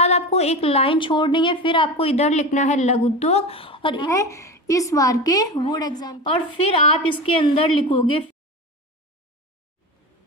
बाद आपको एक लाइन छोड़नी है, फिर आपको इधर लिखना है लघु उद्योग और है इस बार के बोर्ड एग्जाम, और फिर आप इसके अंदर लिखोगे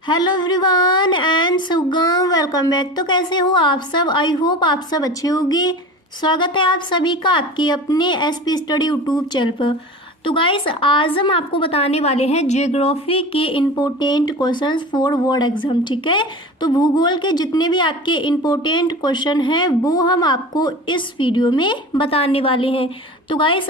हेलो एवरीवन एंड सुगम, वेलकम बैक। तो कैसे हो आप सब? आई होप आप सब अच्छे होंगे। स्वागत है आप सभी का आपके अपने एसपी स्टडी यूट्यूब चैनल पर। तो गाइस, आज हम आपको बताने वाले हैं ज्योग्राफी के important questions for board exam. ठीक है, तो भूगोल के जितने भी आपके इम्पोर्टेंट क्वेश्चन हैं वो हम आपको इस वीडियो में बताने वाले हैं। तो गाइस,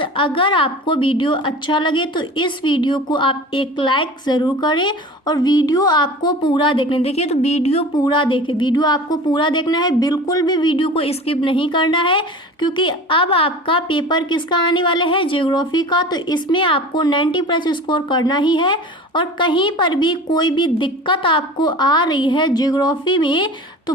अगर आपको वीडियो अच्छा लगे तो इस वीडियो को आप एक लाइक ज़रूर करें और वीडियो आपको पूरा देखने। देखिए, तो वीडियो पूरा देखें, वीडियो आपको पूरा देखना है, बिल्कुल भी वीडियो को स्किप नहीं करना है, क्योंकि अब आपका पेपर किसका आने वाला है? ज्योग्राफी का। तो इसमें आपको 90+ स्कोर करना ही है, और कहीं पर भी कोई भी दिक्कत आपको आ रही है ज्योग्राफी में तो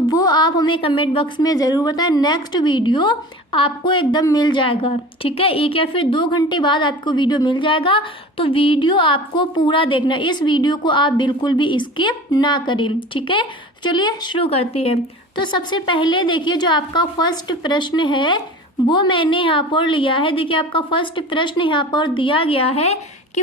वो आप हमें कमेंट बॉक्स में ज़रूर बताएं। नेक्स्ट वीडियो आपको एकदम मिल जाएगा। ठीक है, 1 या फिर 2 घंटे बाद आपको वीडियो मिल जाएगा, तो वीडियो आपको पूरा देखना। इस वीडियो को आप बिल्कुल भी स्किप ना करें। ठीक है, चलिए शुरू करते हैं। तो सबसे पहले देखिए, जो आपका फर्स्ट प्रश्न है वो मैंने यहाँ पर लिया है। देखिए, आपका फर्स्ट प्रश्न यहाँ पर दिया गया है कि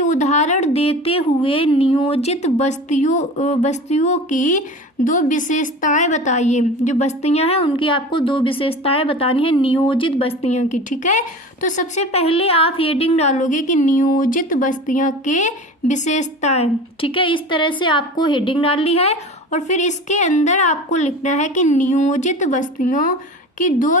उदाहरण देते हुए नियोजित बस्तियों की 2 विशेषताएं बताइए। जो बस्तियां हैं उनकी आपको 2 विशेषताएं बतानी है नियोजित बस्तियों की। ठीक है, तो सबसे पहले आप हेडिंग डालोगे कि नियोजित बस्तियों के विशेषताएं। ठीक है, इस तरह से आपको हेडिंग डालनी है, और फिर इसके अंदर आपको लिखना है कि नियोजित बस्तियों की 2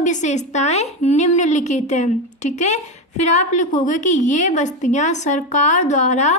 विशेषताएं निम्नलिखित हैं। ठीक है, फिर आप लिखोगे कि ये बस्तियां सरकार द्वारा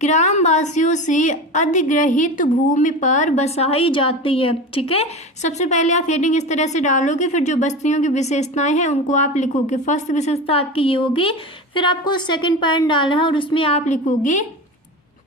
ग्रामवासियों से अधिग्रहित भूमि पर बसाई जाती है। ठीक है, सबसे पहले आप हेडिंग इस तरह से डालोगे, फिर जो बस्तियों की विशेषताएं हैं उनको आप लिखोगे। फर्स्ट विशेषता आपकी ये होगी, फिर आपको सेकंड पॉइंट डालना है और उसमें आप लिखोगे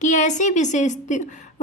कि ऐसी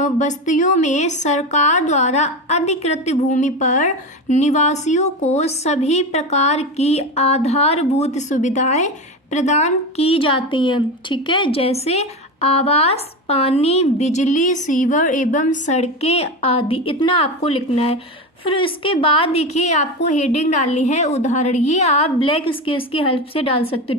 बस्तियों में सरकार द्वारा अधिकृत भूमि पर निवासियों को सभी प्रकार की आधारभूत सुविधाएं प्रदान की जाती हैं। ठीक है, जैसे आवास, पानी, बिजली, सीवर एवं सड़कें आदि। इतना आपको लिखना है। फिर इसके बाद देखिए, आपको हेडिंग डालनी है उदाहरण। ये आप ब्लैक स्केच की हेल्प से डाल सकते हो।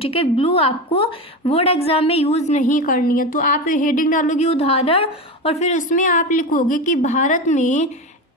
ठीक है, ब्लू आपको बोर्ड एग्जाम में यूज़ नहीं करनी है। तो आप हेडिंग डालोगे उदाहरण, और फिर उसमें आप लिखोगे कि भारत में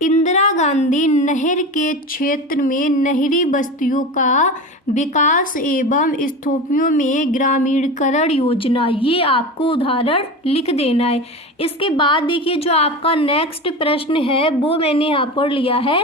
इंदिरा गांधी नहर के क्षेत्र में नहरी बस्तियों का विकास एवं स्थोपियों में ग्रामीणकरण योजना। ये आपको उदाहरण लिख देना है। इसके बाद देखिए, जो आपका नेक्स्ट प्रश्न है वो मैंने यहाँ पर लिया है।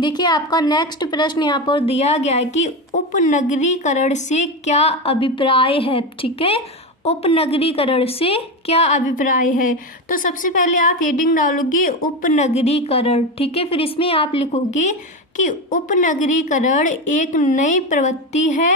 देखिए, आपका नेक्स्ट प्रश्न यहाँ पर दिया गया है कि उपनगरीकरण से क्या अभिप्राय है। ठीक है, उपनगरीकरण से क्या अभिप्राय है? तो सबसे पहले आप हेडिंग डालोगे उपनगरीकरण। ठीक है, फिर इसमें आप लिखोगे कि उपनगरीकरण एक नई प्रवृत्ति है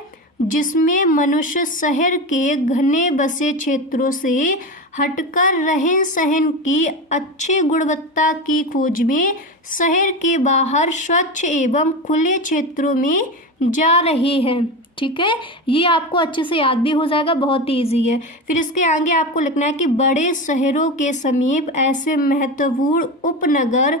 जिसमें मनुष्य शहर के घने बसे क्षेत्रों से हटकर रहन सहन की अच्छी गुणवत्ता की खोज में शहर के बाहर स्वच्छ एवं खुले क्षेत्रों में जा रहे हैं। ठीक है, ये आपको अच्छे से याद भी हो जाएगा, बहुत ईजी है। फिर इसके आगे आपको लिखना है कि बड़े शहरों के समीप ऐसे महत्वपूर्ण उपनगर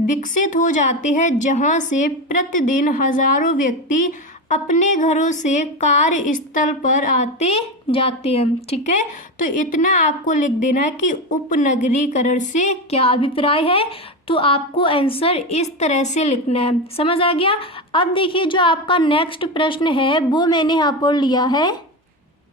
विकसित हो जाते हैं जहां से प्रतिदिन हजारों व्यक्ति अपने घरों से कार्यस्थल पर आते जाते हैं। ठीक है, तो इतना आपको लिख देना है कि उपनगरीकरण से क्या अभिप्राय है। तो आपको आंसर इस तरह से लिखना है। समझ आ गया? अब देखिए, जो आपका नेक्स्ट प्रश्न है वो मैंने यहाँ पर लिया है।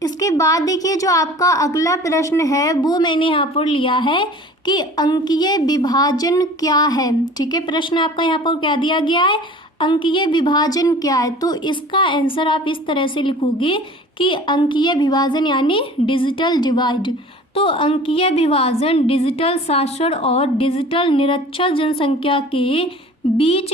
इसके बाद देखिए, जो आपका अगला प्रश्न है वो मैंने यहाँ पर लिया है कि अंकीय विभाजन क्या है। ठीक है, प्रश्न आपका यहाँ पर क्या दिया गया है? अंकीय विभाजन क्या है? तो इसका आंसर आप इस तरह से लिखोगे कि अंकीय विभाजन यानी डिजिटल डिवाइड। तो अंकीय विभाजन डिजिटल साक्षर और डिजिटल निरक्षर जनसंख्या के बीच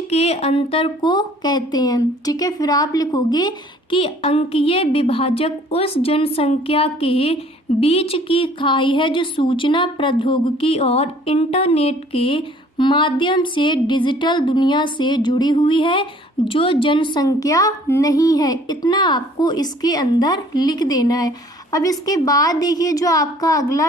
के अंतर को कहते हैं। ठीक है, फिर आप लिखोगे कि अंकीय विभाजक उस जनसंख्या के बीच की खाई है जो सूचना प्रौद्योगिकी और इंटरनेट के माध्यम से डिजिटल दुनिया से जुड़ी हुई है, जो जनसंख्या नहीं है। इतना आपको इसके अंदर लिख देना है। अब इसके बाद देखिए, जो आपका अगला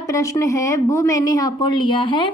प्रश्न है वो मैंने यहाँ पर लिया है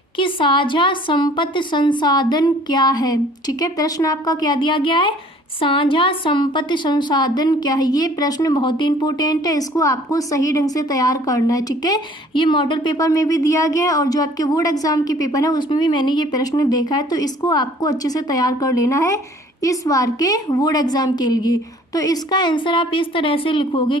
कि साझा संपत्ति संसाधन क्या है। ठीक है, प्रश्न आपका क्या दिया गया है साझा संपत्ति संसाधन क्या है? ये प्रश्न बहुत ही इंपॉर्टेंट है, इसको आपको सही ढंग से तैयार करना है, ठीक है। ये मॉडल पेपर में भी दिया गया है और जो आपके बोर्ड एग्जाम के पेपर है उसमें भी मैंने ये प्रश्न देखा है, तो इसको आपको अच्छे से तैयार कर लेना है इस बार के बोर्ड एग्जाम के लिए। तो इसका आंसर आप इस तरह से लिखोगे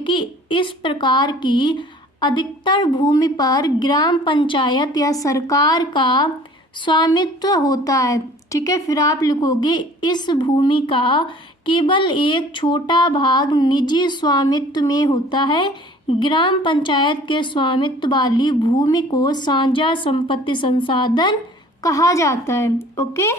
कि इस प्रकार की अधिकतर भूमि पर ग्राम पंचायत या सरकार का स्वामित्व होता है, ठीक है। फिर आप लिखोगे इस भूमि का केवल एक छोटा भाग निजी स्वामित्व में होता है। ग्राम पंचायत के स्वामित्व वाली भूमि को साझा संपत्ति संसाधन कहा जाता है। ओके,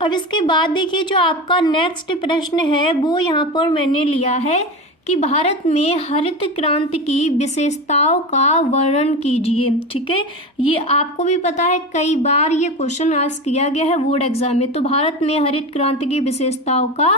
अब इसके बाद देखिए जो आपका नेक्स्ट प्रश्न है वो यहाँ पर मैंने लिया है कि भारत में हरित क्रांति की विशेषताओं का वर्णन कीजिए, ठीक है। ये आपको भी पता है, कई बार ये क्वेश्चन आस्क किया गया है बोर्ड एग्जाम में। तो भारत में हरित क्रांति की विशेषताओं का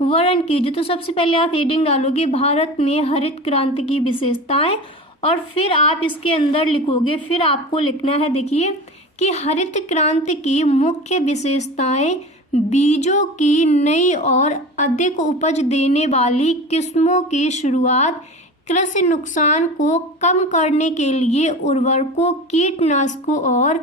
वर्णन कीजिए। तो सबसे पहले आप हेडिंग डालोगे भारत में हरित क्रांति की विशेषताएं, और फिर आप इसके अंदर लिखोगे, फिर आपको लिखना है देखिए कि हरित क्रांति की मुख्य विशेषताएं बीजों की नई और अधिक उपज देने वाली किस्मों की शुरुआत, कृषि नुकसान को कम करने के लिए उर्वरकों, कीटनाशकों और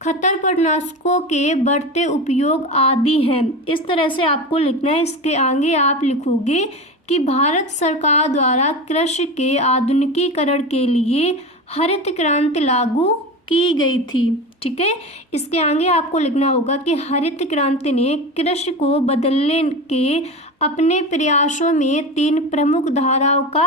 खरपतवारनाशकों के बढ़ते उपयोग आदि हैं। इस तरह से आपको लिखना है। इसके आगे आप लिखोगे कि भारत सरकार द्वारा कृषि के आधुनिकीकरण के लिए हरित क्रांति लागू की गई थी, ठीक है। इसके आगे आपको लिखना होगा कि हरित क्रांति ने कृषि को बदलने के अपने प्रयासों में 3 प्रमुख धाराओं का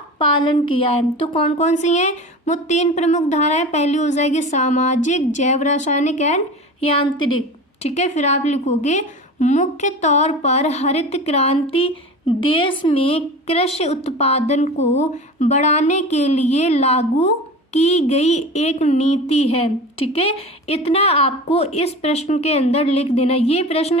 पालन किया है। तो कौन कौन सी हैं वो 3 प्रमुख धाराएं? पहली हो जाएगी सामाजिक, जैव रासायनिक एंड यांत्रिक, ठीक है। फिर आप लिखोगे मुख्य तौर पर हरित क्रांति देश में कृषि उत्पादन को बढ़ाने के लिए लागू की गई एक नीति है, ठीक है। इतना आपको इस प्रश्न के अंदर लिख देना। ये प्रश्न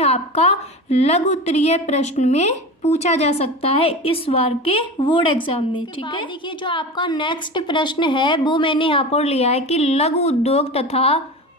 आपका लघु उत्तरीय प्रश्न में पूछा जा सकता है इस बार के बोर्ड एग्जाम में, ठीक है। देखिए जो आपका नेक्स्ट प्रश्न है वो मैंने यहाँ पर लिया है कि लघु उद्योग तथा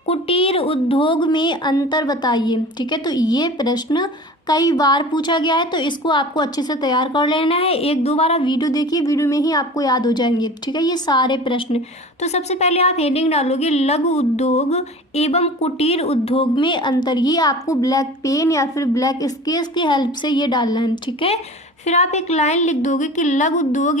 कुटीर उद्योग में अंतर बताइए, ठीक है। तो ये प्रश्न कई बार पूछा गया है, तो इसको आपको अच्छे से तैयार कर लेना है। 1-2 बार आप वीडियो देखिए, वीडियो में ही आपको याद हो जाएंगे, ठीक है, ये सारे प्रश्न। तो सबसे पहले आप हेडिंग डालोगे लघु उद्योग एवं कुटीर उद्योग में अंतर। ये आपको ब्लैक पेन या फिर ब्लैक स्केच की हेल्प से ये डालना है, ठीक है। फिर आप एक लाइन लिख दोगे कि लघु उद्योग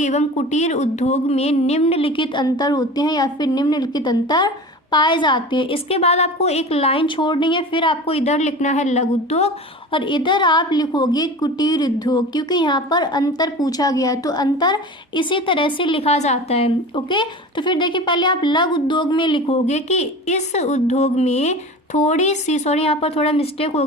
एवं कुटीर उद्योग में निम्नलिखित अंतर होते हैं या फिर निम्नलिखित अंतर पाए जाते हैं। इसके बाद आपको एक लाइन छोड़नी है, फिर आपको इधर लिखना है लघु उद्योग और इधर आप लिखोगे कुटीर उद्योग, क्योंकि यहाँ पर अंतर पूछा गया है तो अंतर इसी तरह से लिखा जाता है। ओके, तो फिर देखिए पहले आप लघु उद्योग में लिखोगे कि इस उद्योग में थोड़ी सी, सॉरी यहाँ पर थोड़ा मिस्टेक हो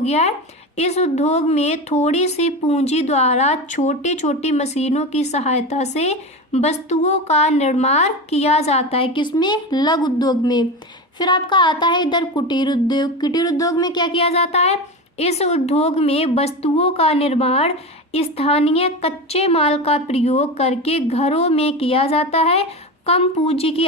गया है, इस उद्योग में थोड़ी सी पूंजी द्वारा छोटी छोटी मशीनों की सहायता से वस्तुओं का निर्माण किया जाता है। किसमें? लघु उद्योग में। फिर आपका आता है इधर कुटीर उद्योग। कुटीर उद्योग में क्या किया जाता है? इस उद्योग में वस्तुओं का निर्माण स्थानीय कच्चे माल का प्रयोग करके घरों में किया जाता है। कम पूंजी की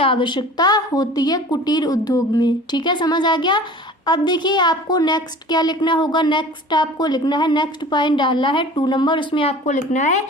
आवश्यकता होती है कुटीर उद्योग में। ठीक है, समझ आ गया। अब देखिए आपको नेक्स्ट क्या लिखना होगा। नेक्स्ट आपको लिखना है, नेक्स्ट पॉइंट डालना है 2 नंबर, उसमें आपको लिखना है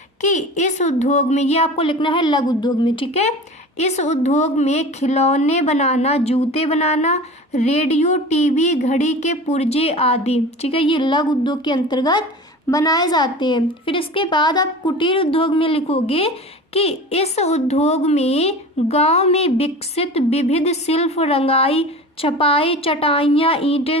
कि इस उद्योग में, ये आपको लिखना है लघु उद्योग में, ठीक है, इस उद्योग में खिलौने बनाना, जूते बनाना, रेडियो, टीवी, घड़ी के पुर्जे आदि, ठीक है, ये लघु उद्योग के अंतर्गत बनाए जाते हैं। फिर इसके बाद आप कुटीर उद्योग में लिखोगे कि इस उद्योग में गांव में विकसित विविध शिल्प, रंगाई, छपाई, चटाइयाँ, ईंटें,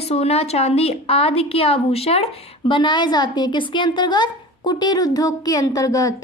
सोना, चांदी आदि के आभूषण बनाए जाते हैं। किसके अंतर्गत? कुटीर उद्योग के अंतर्गत।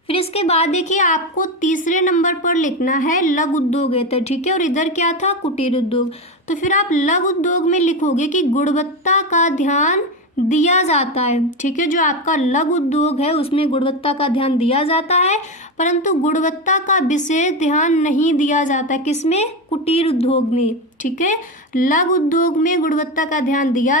फिर इसके बाद देखिए आपको तीसरे नंबर पर लिखना है लघु उद्योग है, ठीक है, और इधर क्या था? कुटीर उद्योग। तो फिर आप लघु उद्योग में लिखोगे कि गुणवत्ता का ध्यान दिया जाता है, ठीक है, जो आपका लघु उद्योग है उसमें गुणवत्ता का ध्यान दिया जाता है, परंतु गुणवत्ता का विशेष ध्यान नहीं दिया जाता। किसमें? कुटीर उद्योग में, ठीक है। लघु उद्योग में गुणवत्ता का ध्यान दिया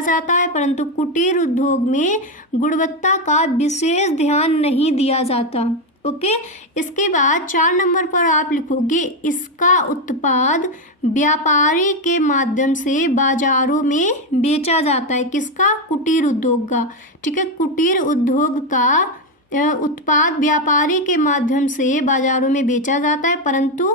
जाता है, परंतु कुटीर उद्योग में गुणवत्ता का विशेष ध्यान नहीं दिया जाता। ओके। इसके बाद 4 नंबर पर आप लिखोगे इसका उत्पाद व्यापारी के माध्यम से बाजारों में बेचा जाता है। किसका? कुटीर उद्योग का। ठीक है, कुटीर उद्योग का उत्पाद व्यापारी के माध्यम से बाजारों में बेचा जाता है, परंतु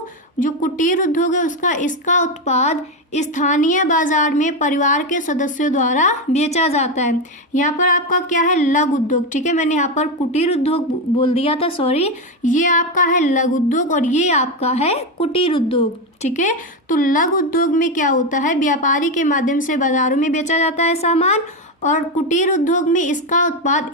जो कुटीर उद्योग है उसका इसका उत्पाद स्थानीय बाजार में परिवार के सदस्यों द्वारा बेचा जाता है। यहाँ पर आपका क्या है? लघु उद्योग। ठीक है, मैंने यहाँ पर कुटीर उद्योग बोल दिया था, सॉरी। ये आपका है लघु उद्योग और ये आपका है कुटीर उद्योग। ठीक है, तो लघु उद्योग में क्या होता है? व्यापारी के माध्यम से बाजारों में बेचा जाता है सामान, और कुटीर उद्योग में इसका उत्पाद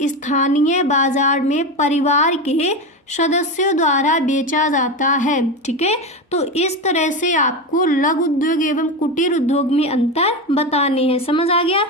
स्थानीय बाजार में परिवार के सदस्यों द्वारा बेचा जाता है। ठीक है, तो इस तरह से आपको लघु उद्योग एवं कुटीर उद्योग में अंतर बताने हैं। समझ आ गया?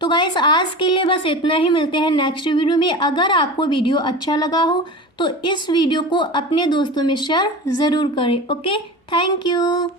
तो गाइस आज के लिए बस इतना ही। मिलते हैं नेक्स्ट वीडियो में। अगर आपको वीडियो अच्छा लगा हो तो इस वीडियो को अपने दोस्तों में शेयर ज़रूर करें। Okay, thank you.